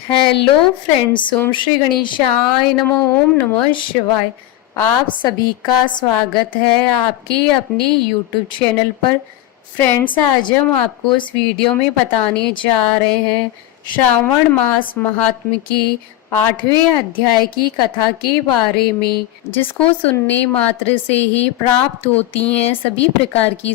Hello friends, ओम श्री गणेशाय नमो। ओम नमः शिवाय। आप सभी का स्वागत है आपकी अपनी यूट्यूब चैनल पर। फ्रेंड्स, आज हम आपको इस वीडियो में बताने जा रहे हैं श्रावण मास महात्म्य की 8वें अध्याय की कथा के बारे में, जिसको सुनने मात्र से ही प्राप्त होती हैं सभी प्रकार की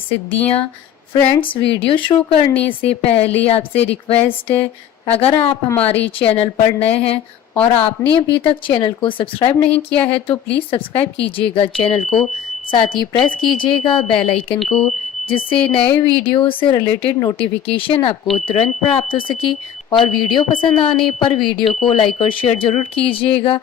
सिद्धियां। फ्रेंड्स, वीडियो शुरू करने से पहले आपसे रिक्वेस्ट है, अगर आप हमारे चैनल पर नए हैं और आपने अभी तक चैनल को सब्सक्राइब नहीं किया है तो प्लीज़ सब्सक्राइब कीजिएगा चैनल को, साथ ही प्रेस कीजिएगा बेल आइकन को, जिससे नए वीडियो से रिलेटेड नोटिफिकेशन आपको तुरंत प्राप्त हो सके। और वीडियो पसंद आने पर वीडियो को लाइक और शेयर जरूर कीजिएगा,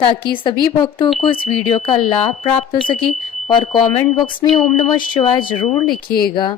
ताकि सभी भक्तों को इस वीडियो का लाभ प्राप्त हो सके। और कमेंट बॉक्स में ओम नमः शिवाय जरूर लिखिएगा।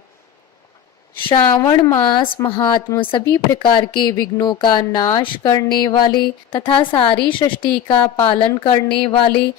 श्रावण मास महात्म सभी प्रकार के विघ्नों का नाश करने वाले तथा सारी सृष्टि का पालन करने वाले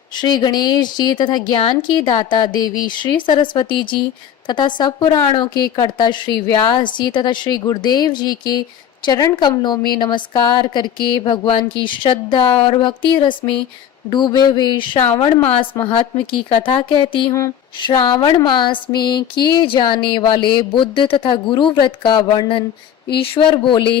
श्री गणेश जी तथा ज्ञान की दाता देवी श्री सरस्वती जी तथा सब पुराणों के कर्ता श्री व्यास जी तथा श्री गुरुदेव जी के चरण कमलों में नमस्कार करके भगवान की श्रद्धा और भक्ति रस में डूबे हुए श्रावण मास महात्म की कथा कहती हूँ। श्रावण मास में किए जाने वाले बुद्ध तथा गुरु व्रत का वर्णन। ईश्वर बोले,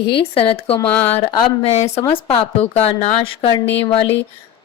हे सनत कुमार, अब मैं समस्त पापों का नाश करने वाले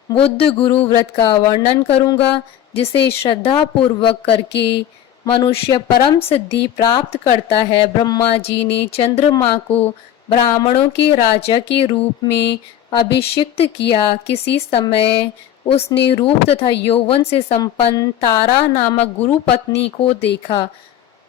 बुद्ध गुरु व्रत का वर्णन करूंगा, जिसे श्रद्धा पूर्वक करके मनुष्य परम सिद्धि प्राप्त करता है। ब्रह्मा जी ने चंद्रमा को ब्राह्मणों के राजा के रूप में अभिषिक्त किया। किसी समय उसने रूप तथा यौवन से संपन्न तारा नामक गुरु पत्नी को देखा।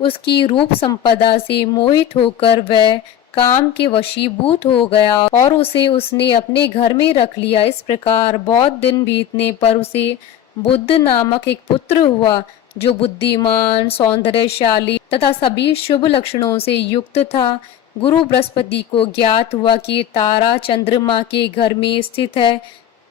उसकी रूप संपदा से मोहित होकर वह काम के वशीभूत हो गया और उसे उसने अपने घर में रख लिया। इस प्रकार बहुत दिन बीतने पर उसे बुद्ध नामक एक पुत्र हुआ, जो बुद्धिमान, सौंदर्यशाली तथा सभी शुभ लक्षणों से युक्त था। गुरु बृहस्पति को ज्ञात हुआ कि तारा चंद्रमा के घर में स्थित है।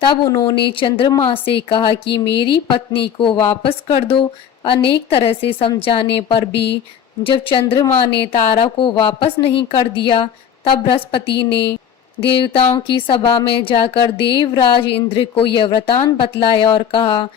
तब उन्होंने चंद्रमा से कहा कि मेरी पत्नी को वापस कर दो। अनेक तरह से समझाने पर भी जब चंद्रमा ने तारा को वापस नहीं कर दिया, तब बृहस्पति ने देवताओं की सभा में जाकर देवराज इंद्र को यह वृतांत बतलाया और कहा,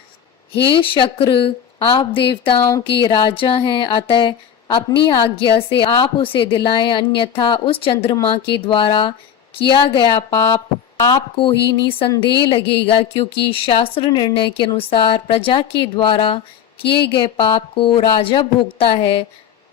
हे शक्र, आप देवताओं के राजा हैं, अतः अपनी आज्ञा से आप उसे दिलाएं, अन्यथा उस चंद्रमा के द्वारा किया गया पाप आपको ही निसंदेह लगेगा, क्योंकि शास्त्र निर्णय के अनुसार प्रजा के द्वारा किए गए पाप को राजा भोगता है।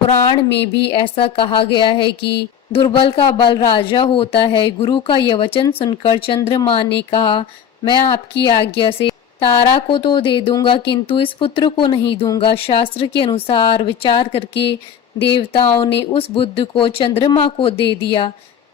पुराण में भी ऐसा कहा गया है कि दुर्बल का बल राजा होता है। गुरु का यह वचन सुनकर चंद्रमा ने कहा, मैं आपकी आज्ञा से तारा को तो दे दूंगा, किंतु इस पुत्र को नहीं दूंगा। शास्त्र के अनुसार विचार करके देवताओं ने उस बुद्ध को चंद्रमा को दे दिया।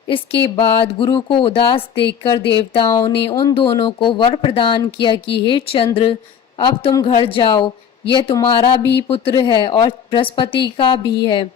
इसके बाद गुरु को उदास देखकर देवताओं ने उन दोनों को वर प्रदान किया कि हे चंद्र, अब तुम घर जाओ, यह तुम्हारा भी पुत्र है और बृहस्पति का भी है।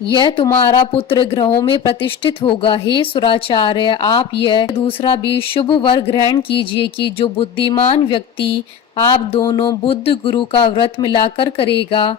यह तुम्हारा पुत्र ग्रहों में प्रतिष्ठित होगा। हे सुराचार्य, आप यह दूसरा भी शुभ वर ग्रहण कीजिए कि जो बुद्धिमान व्यक्ति आप दोनों बुद्ध गुरु का व्रत मिलाकर करेगा,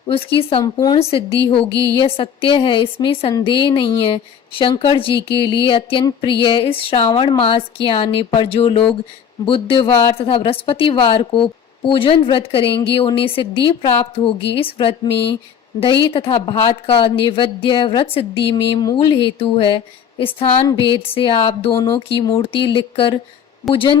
उसकी संपूर्ण सिद्धि होगी। यह सत्य है, इसमें संदेह नहीं है। शंकर जी के लिए अत्यंत प्रिय इस श्रावण मास के आने पर जो लोग बुधवार तथा बृहस्पतिवार को पूजन व्रत करेंगे, उन्हें सिद्धि प्राप्त होगी। इस व्रत में दही तथा भात का नैवेद्य व्रत सिद्धि में मूल हेतु है। स्थान भेद से आप दोनों की मूर्ति लिखकर पूजन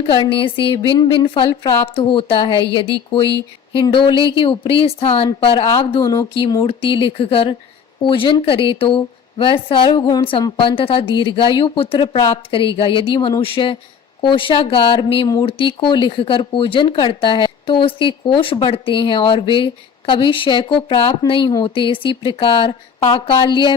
करने से भिन्न भिन्न फल प्राप्त होता है। यदि कोई हिंडोले के ऊपरी स्थान पर आप दोनों की मूर्ति लिखकर पूजन करे तो वह सर्वगुण संपन्न तथा दीर्घायु पुत्र प्राप्त करेगा। यदि मनुष्य कोषागार में मूर्ति को लिखकर पूजन करता है तो उसके कोष बढ़ते हैं और वे कभी क्षय को प्राप्त नहीं होते। इसी प्रकार पाकाल्य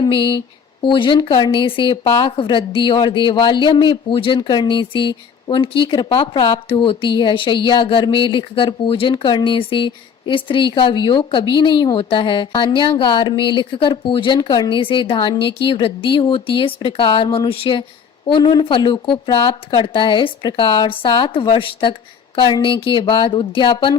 में पूजन करने से पाक वृद्धि और देवालय में पूजन करने से उनकी कृपा प्राप्त होती है। शय्यागार में लिखकर पूजन करने से स्त्री का वियोग कभी नहीं होता है। धान्यागार में लिखकर पूजन करने से धान्य की वृद्धि होती है। इस प्रकार मनुष्य उन फलों को प्राप्त करता है। इस प्रकार 7 वर्ष तक करने के बाद उद्यापन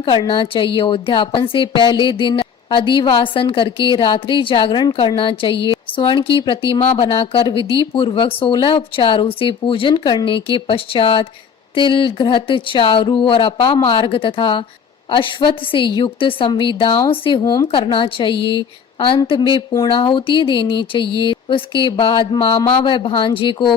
करना चाहिए। उद्यापन से पहले दिन अधिवासन करके रात्रि जागरण करना चाहिए। स्वर्ण की प्रतिमा बनाकर विधि पूर्वक 16 उपचारों से पूजन करने के पश्चात तिल, घृत, चारु और अपामार्ग तथा अश्वत्थ से युक्त संविदाओं से होम करना चाहिए। अंत में पूर्णाहुति देनी चाहिए। उसके बाद मामा व भांजे को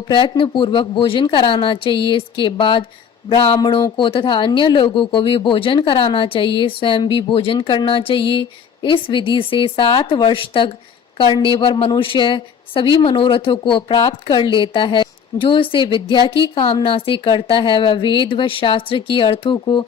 प्रयत्न पूर्वक भोजन कराना चाहिए। इसके बाद ब्राह्मणों को तथा अन्य लोगों को भी भोजन कराना चाहिए। स्वयं भी भोजन करना चाहिए। इस विधि से 7 वर्ष तक करने पर मनुष्य सभी मनोरथों को प्राप्त कर लेता है। जो इसे विद्या की कामना से करता है वह वेद व शास्त्र की अर्थों को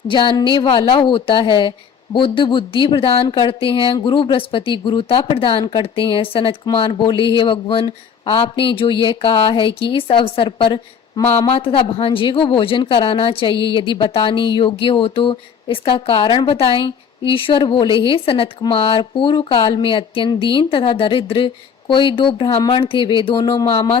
जानने वाला होता है। बुद्ध बुद्धि प्रदान करते हैं, गुरु बृहस्पति गुरुता प्रदान करते हैं। सनत कुमार बोले, हे भगवान, आपने जो यह कहा है कि इस अवसर पर मामा तथा भांजे को भोजन कराना चाहिए, यदि बताने योग्य हो तो इसका कारण बताएं। ईश्वर बोले, हे सनत कुमार, पूर्व काल में अत्यंत दीन तथा दरिद्र कोई 2 ब्राह्मण थे। वे दोनों मामा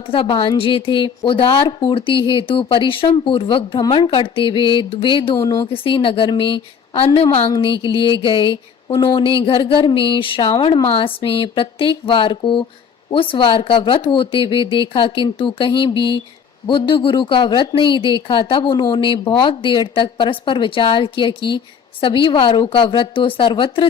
तथा भांजे थे। उदार पूर्ति हेतु परिश्रम पूर्वक भ्रमण करते हुए वे दोनों किसी नगर में अन्न मांगने के लिए गए। उन्होंने घर घर में श्रावण मास में प्रत्येक वार को उस वार का व्रत होते हुए देखा, किंतु कहीं भी बुद्ध गुरु का व्रत नहीं देखा। तब उन्होंने बहुत देर तक परस्पर विचार किया कि सभी वारों का व्रत तो सर्वत्र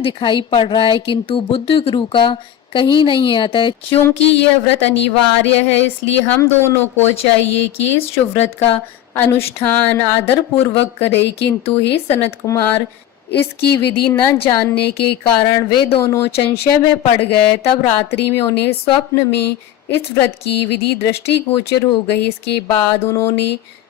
दिखाई पड़ रहा है, किंतु बुद्ध गुरु का कहीं नहीं आता है। क्योंकि यह व्रत अनिवार्य है, इसलिए हम दोनों को चाहिए कि इस शुभ व्रत का अनुष्ठान आदर पूर्वक करे। किंतु हे सनत कुमार, इसकी विधि न जानने के कारण वे दोनों संशय में पड़ गए। तब रात्रि में उन्हें स्वप्न में इस व्रत की विधि दृष्टिगोचर हो गई। इसके बाद उन्होंने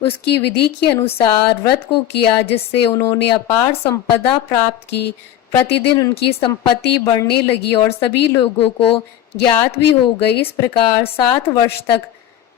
उसकी विधि के अनुसार व्रत को किया, जिससे उन्होंने अपार संपदा प्राप्त की। प्रतिदिन उनकी संपत्ति बढ़ने लगी और सभी लोगों को ज्ञात भी हो गई। इस प्रकार 7 वर्ष तक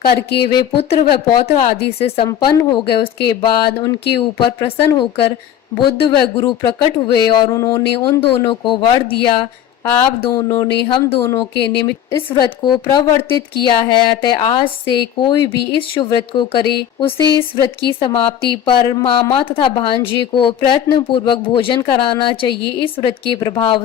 करके वे पुत्र व पौत्र आदि से संपन्न हो गए। उसके बाद उनके ऊपर प्रसन्न होकर बुद्ध व गुरु प्रकट हुए और उन्होंने उन दोनों को वर दिया, आप दोनों ने हम दोनों के निमित्त इस व्रत को प्रवर्तित किया है। अतः आज से कोई भी इस शुभ व्रत को करे, उसे इस व्रत की समाप्ति पर मामा तथा भांजे को प्रयत्न पूर्वक भोजन कराना चाहिए। इस व्रत के प्रभाव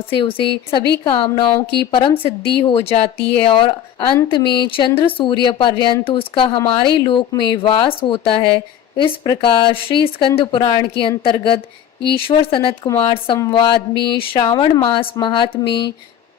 से उसे सभी कामनाओं की परम सिद्धि हो जाती है और अंत में चंद्र सूर्य पर्यंत उसका हमारे लोक में वास होता है। इस प्रकार श्री स्कंद पुराण के अंतर्गत ईश्वर सनत कुमार संवाद में श्रावण मास महात्म्य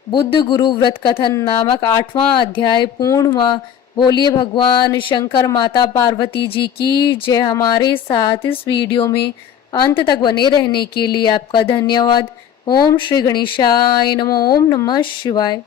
बुद्ध गुरु व्रत कथन नामक 8वां अध्याय पूर्ण हुआ। बोलिए भगवान शंकर माता पार्वती जी की जय। हमारे साथ इस वीडियो में अंत तक बने रहने के लिए आपका धन्यवाद। ओम श्री गणेशाय नमः। ओम नमः शिवाय।